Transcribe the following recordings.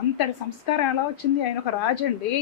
అంతటి సంస్కారం ఎలా వచ్చింది? ఆయన ఒక రాజు అండి.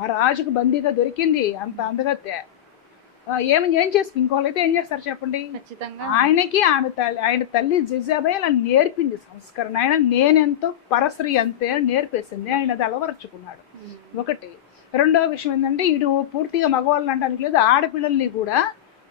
ఆ రాజుకు బందీగా దొరికింది అంత అందగత్తె. ఏం చేసి ఇంకోళ్ళైతే ఏం చేస్తారు చెప్పండి? ఖచ్చితంగా. ఆయనకి ఆయన తల్లి జిజాబే అలా నేర్పింది సంస్కరణ. ఆయన నేనెంతో పరశ్రీ అంతే అని నేర్పేసింది. ఆయన అది అలవరుచుకున్నాడు. ఒకటి. రెండో విషయం ఏంటంటే ఇటు పూర్తిగా మగవాళ్ళని అంటానికి లేదు, ఆడపిల్లల్ని కూడా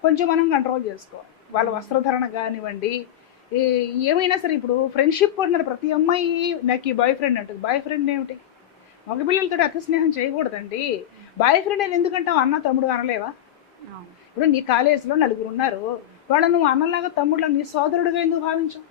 కొంచెం మనం కంట్రోల్ చేసుకోవాలి. వాళ్ళ వస్త్రధరణ కానివ్వండి, ఏమైనా సరే. ఇప్పుడు ఫ్రెండ్షిప్ అన్నారు ప్రతి అమ్మాయి నాకు ఈ బాయ్ ఫ్రెండ్ అంటుంది. బాయ్ ఫ్రెండ్ ఏమిటి? మగపిల్లలతో అతి స్నేహం చేయకూడదండి. బాయ్ ఫ్రెండ్ అని ఎందుకంటావు? అన్న తమ్ముడు అనలేవా? ఇప్పుడు నీ కాలేజీలో నలుగురు ఉన్నారు, వాళ్ళ నువ్వు అన్నలాగా తమ్ముడులా నీ సోదరుడిగా ఎందుకు భావించవు?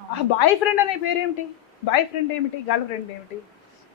ఆ బాయ్ ఫ్రెండ్ అనే పేరేమిటి? బాయ్ ఫ్రెండ్ ఏమిటి? గర్ల్ ఫ్రెండ్ ఏమిటి?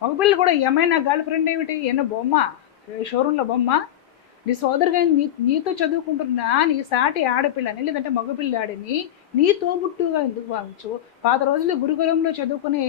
మగపిల్లలు కూడా ఏమైనా గర్ల్ ఫ్రెండ్ ఏమిటి? ఎన్నో బొమ్మ, షోరూంలో బొమ్మ. నీ సోదరుగా నీతో చదువుకుంటున్నా నీ సాటి ఆడపిల్లని లేదంటే మగపిల్లాడిని నీ తోబుట్టుగా ఎందుకు భావించు? పాత రోజుల్లో గురుకులంలో చదువుకునే